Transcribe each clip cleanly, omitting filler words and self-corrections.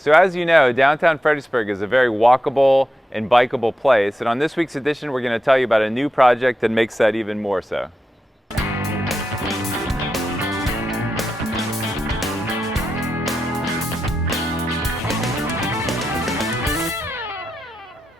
So as you know, downtown Fredericksburg is a very walkable and bikeable place, and on this week's edition we're going to tell you about a new project that makes that even more so.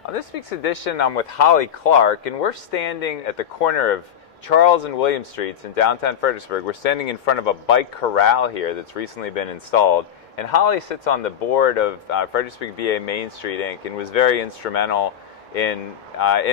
On this week's edition, I'm with Holly Clark, and we're standing at the corner of Charles and William Streets in downtown Fredericksburg. We're standing in front of a bike corral here that's recently been installed. And Holly sits on the board of Fredericksburg Main Street, Inc., and was very instrumental in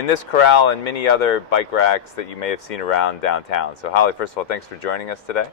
this corral and many other bike racks that you may have seen around downtown. So Holly, first of all, thanks for joining us today.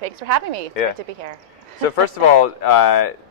Thanks for having me. It's great to be here. So first of all,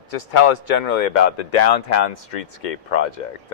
just tell us generally about the Downtown Streetscape project,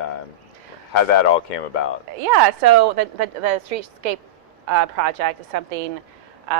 how that all came about. Yeah, so the Streetscape project is something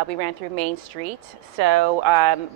we ran through Main Street. So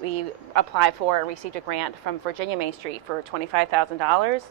we applied for and received a grant from Virginia Main Street for $25,000.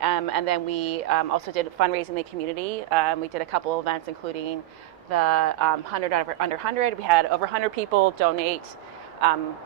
And then we also did fundraising in the community. We did a couple of events, including the 100 under 100. We had over 100 people donate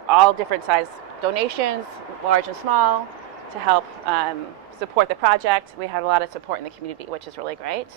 all different size donations, large and small, to help support the project. We had a lot of support in the community, which is really great.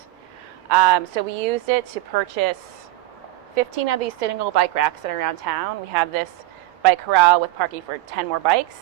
So we used it to purchase 15 of these single bike racks that are around town. We have this bike corral with parking for 10 more bikes.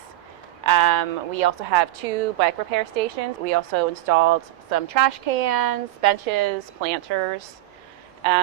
We also have 2 bike repair stations. We also installed some trash cans, benches, planters.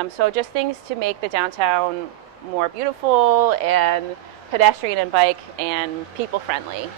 So just things to make the downtown more beautiful and pedestrian and bike and people friendly.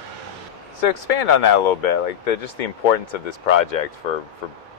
So expand on that a little bit, like just the importance of this project for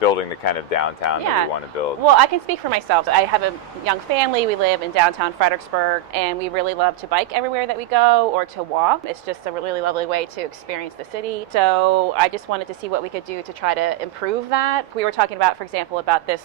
building the kind of downtown that we want to build. Well, I can speak for myself. I have a young family. We live in downtown Fredericksburg, and we really love to bike everywhere that we go or to walk. It's just a really lovely way to experience the city. So I just wanted to see what we could do to try to improve that. We were talking about, for example, about this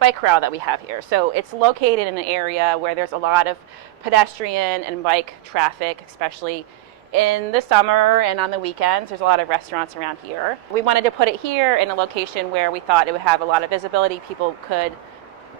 bike corral that we have here. So it's located in an area where there's a lot of pedestrian and bike traffic, especially in the summer and on the weekends. There's a lot of restaurants around here. We wanted to put it here in a location where we thought it would have a lot of visibility. People could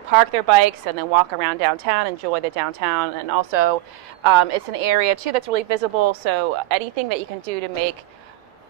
park their bikes and then walk around downtown, enjoy the downtown. And also it's an area too that's really visible, so anything that you can do to make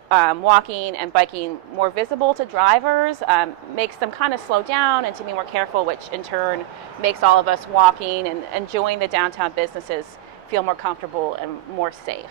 walking and biking more visible to drivers makes them kind of slow down and to be more careful, which in turn makes all of us walking and enjoying the downtown businesses feel more comfortable and more safe.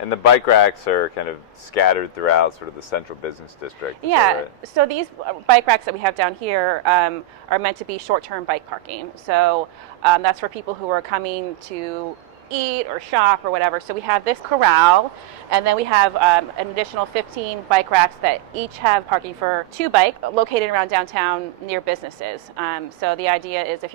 And the bike racks are kind of scattered throughout sort of the central business district. Yeah, right? So these bike racks that we have down here are meant to be short-term bike parking. So that's for people who are coming to eat or shop or whatever. So we have this corral, and then we have an additional 15 bike racks that each have parking for 2 bikes located around downtown near businesses. So the idea is if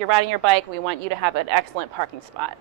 you're riding your bike, we want you to have an excellent parking spot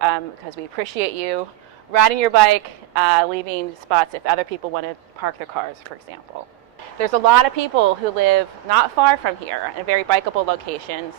because we appreciate you riding your bike, leaving spots if other people want to park their cars, for example. There's a lot of people who live not far from here in very bikeable locations.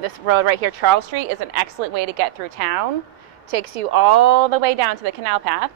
This road right here, Charles Street, is an excellent way to get through town. Takes you all the way down to the Canal Path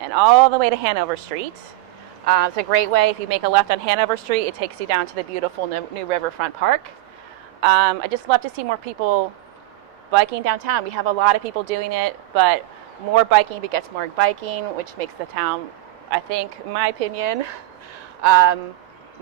and all the way to Hanover Street. It's a great way. If you make a left on Hanover Street, it takes you down to the beautiful new Riverfront Park. I just love to see more people biking downtown. We have a lot of people doing it, but more biking begets more biking, which makes the town, I think, in my opinion,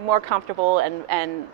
more comfortable and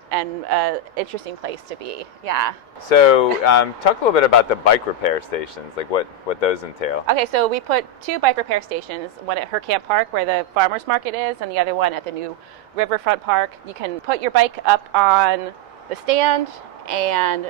interesting place to be. Yeah. So talk a little bit about the bike repair stations, like what those entail. Okay, so we put 2 bike repair stations, one at Herkamp Park where the farmers market is, and the other one at the new Riverfront Park. You can put your bike up on the stand, and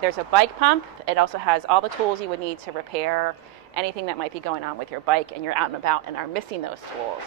there's a bike pump. It also has all the tools you would need to repair anything that might be going on with your bike and you're out and about and are missing those tools.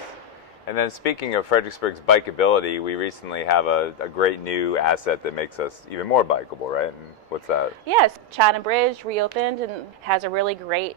And then speaking of Fredericksburg's bikeability, we recently have a great new asset that makes us even more bikeable, right? And what's that? Yes, Chatham Bridge reopened and has a really great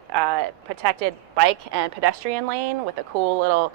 protected bike and pedestrian lane with a cool little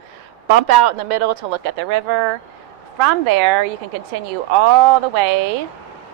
bump out in the middle to look at the river. From there, you can continue all the way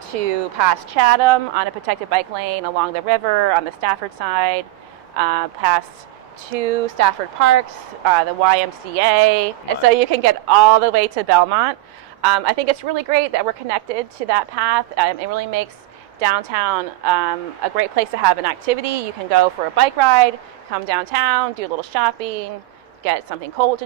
to past Chatham on a protected bike lane along the river on the Stafford side, past 2 Stafford Parks, the YMCA, and so you can get all the way to Belmont. I think it's really great that we're connected to that path. It really makes downtown a great place to have an activity. You can go for a bike ride, come downtown, do a little shopping, get something cold to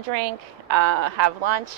drink, have lunch.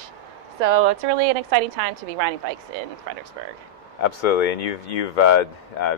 So it's really an exciting time to be riding bikes in Fredericksburg. Absolutely, and you've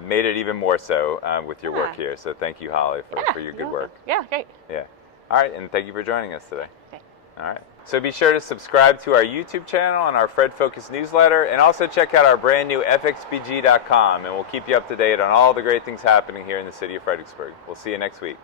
made it even more so with your work here. So thank you, Holly, for your good work. Yeah, great. Yeah. All right, and thank you for joining us today. Okay. All right. So be sure to subscribe to our YouTube channel and our Fred Focus newsletter, and also check out our brand new FXBG.com, and we'll keep you up to date on all the great things happening here in the city of Fredericksburg. We'll see you next week.